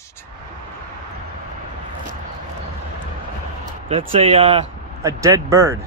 pushed. That's a dead bird.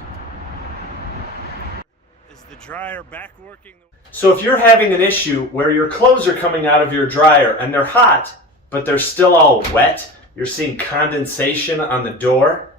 Is the dryer back working? So if you're having an issue where your clothes are coming out of your dryer and they're hot, but they're still all wet, you're seeing condensation on the door,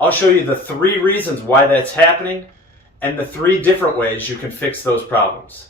I'll show you the 3 reasons why that's happening and the 3 different ways you can fix those problems.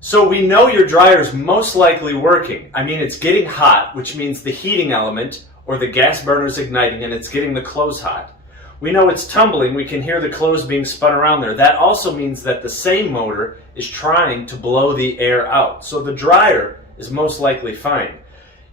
So we know your dryer is most likely working. I mean, it's getting hot, which means the heating element or the gas burner is igniting and it's getting the clothes hot. We know it's tumbling. We can hear the clothes being spun around there. That also means that the same motor is trying to blow the air out. So the dryer is most likely fine.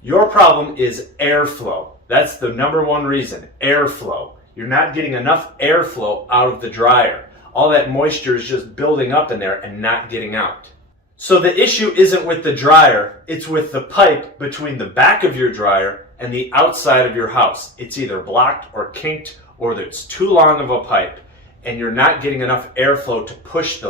Your problem is airflow. That's the #1 reason, airflow. You're not getting enough airflow out of the dryer. All that moisture is just building up in there and not getting out. So the issue isn't with the dryer, it's with the pipe between the back of your dryer and the outside of your house. It's either blocked or kinked, or it's too long of a pipe and you're not getting enough airflow to push the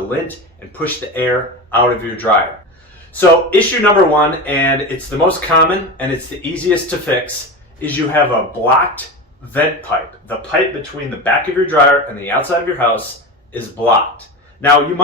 lint and push the air out of your dryer. So issue #1, and it's the most common and it's the easiest to fix, is you have a blocked vent pipe. The pipe between the back of your dryer and the outside of your house is blocked. Now it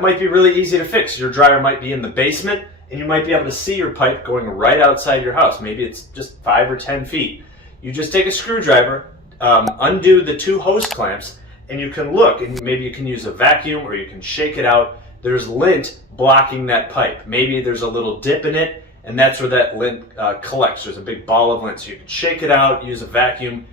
might be really easy to fix. Your dryer might be in the basement and you might be able to see your pipe going right outside your house. Maybe it's just 5 or 10 feet. You just take a screwdriver, undo the 2 hose clamps, and you can look, and maybe you can use a vacuum or you can shake it out. There's lint blocking that pipe. Maybe there's a little dip in it, and that's where that lint collects. There's a big ball of lint, so you can shake it out, use a vacuum,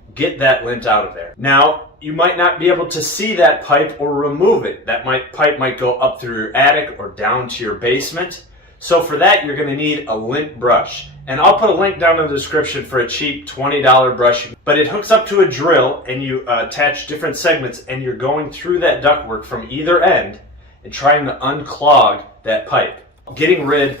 get that lint out of there. Now, you might not be able to see that pipe or remove it. That pipe might go up through your attic or down to your basement. So for that, you're going to need a lint brush. And I'll put a link down in the description for a cheap $20 brush. But it hooks up to a drill and you attach different segments and you're going through that ductwork from either end and trying to unclog that pipe, getting rid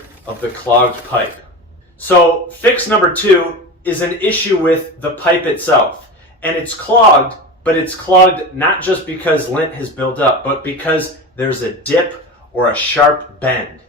of the clogged pipe. So fix #2 is an issue with the pipe itself. And it's clogged, but it's clogged not just because lint has built up, but because there's a dip or a sharp bend.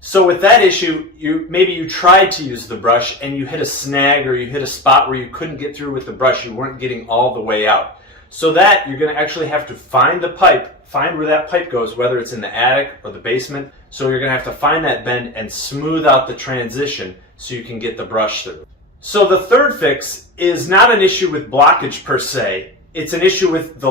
So with that issue, maybe you tried to use the brush and you hit a snag or you hit a spot where you couldn't get through with the brush, you weren't getting all the way out. So that you're going to actually have to find the pipe, find where that pipe goes, whether it's in the attic or the basement. So you're going to have to find that bend and smooth out the transition so you can get the brush through. So the third fix is not an issue with blockage per se, it's an issue with the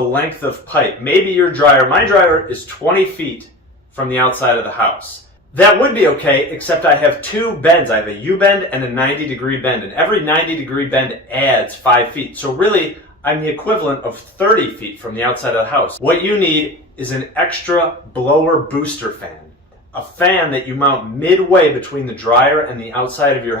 length of pipe. Maybe your dryer, my dryer is 20 feet from the outside of the house. That would be okay, except I have 2 bends. I have a U-bend and a 90-degree bend, and every 90-degree bend adds 5 feet. So really, I'm the equivalent of 30 feet from the outside of the house. What you need is an extra blower booster fan, a fan that you mount midway between the dryer and the outside of your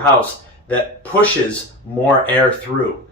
house that pushes more air through.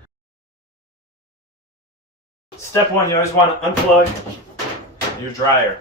Step 1, you always want to unplug your dryer.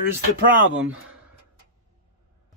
There's the problem.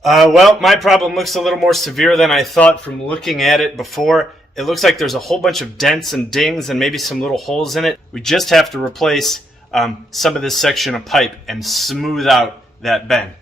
Well, my problem looks a little more severe than I thought from looking at it before. It looks like there's a whole bunch of dents and dings and maybe some little holes in it. We just have to replace some of this section of pipe and smooth out that bend.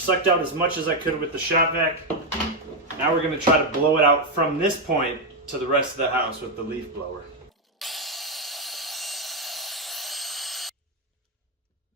Sucked out as much as I could with the shop vac. Now we're going to try to blow it out from this point to the rest of the house with the leaf blower.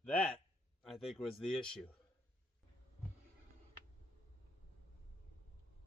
That, I think, was the issue.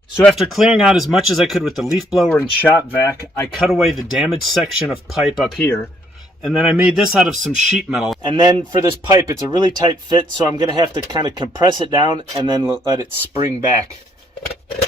So after clearing out as much as I could with the leaf blower and shop vac, I cut away the damaged section of pipe up here. And then I made this out of some sheet metal. And then for this pipe, it's a really tight fit, so I'm going to have to kind of compress it down and then let it spring back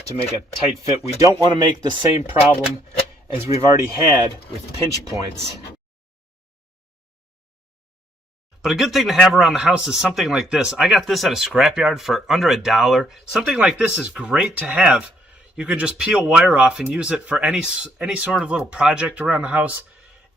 to make a tight fit. We don't want to make the same problem as we've already had with pinch points. But a good thing to have around the house is something like this. I got this at a scrapyard for under $1. Something like this is great to have. You can just peel wire off and use it for any sort of little project around the house.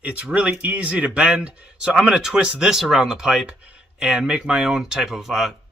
It's really easy to bend. So I'm going to twist this around the pipe and make my own type of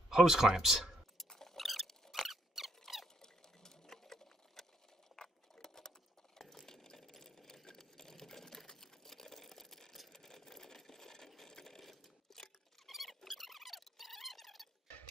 hose clamps.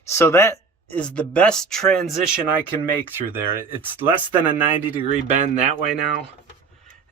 So that is the best transition I can make through there. It's less than a 90-degree bend that way now,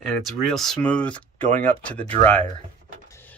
and it's real smooth going up to the dryer.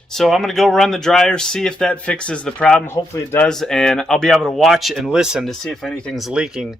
So I'm going to go run the dryer, see if that fixes the problem. Hopefully it does, and I'll be able to watch and listen to see if anything's leaking.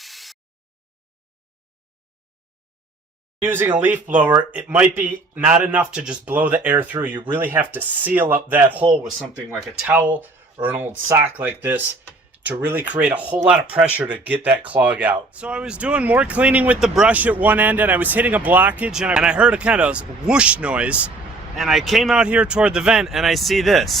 Using a leaf blower, it might be not enough to just blow the air through. You really have to seal up that hole with something like a towel or an old sock like this to really create a whole lot of pressure to get that clog out. So I was doing more cleaning with the brush at one end, and I was hitting a blockage, and I heard a kind of whoosh noise, and I came out here toward the vent and I see this.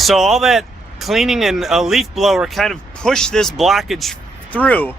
So all that cleaning and a leaf blower kind of pushed this blockage through.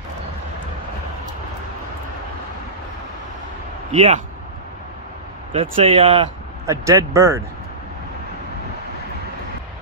Yeah, that's a dead bird.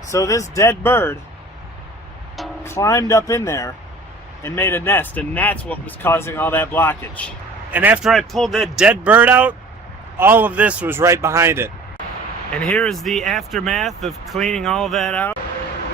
So this dead bird climbed up in there and made a nest, and that's what was causing all that blockage. And after I pulled that dead bird out, all of this was right behind it. And here is the aftermath of cleaning all of that out.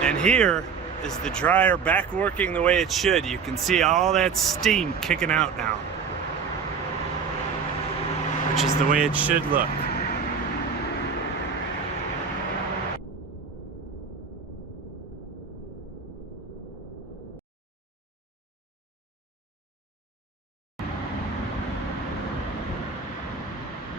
And here is the dryer back working the way it should. You can see all that steam kicking out now, which is the way it should look.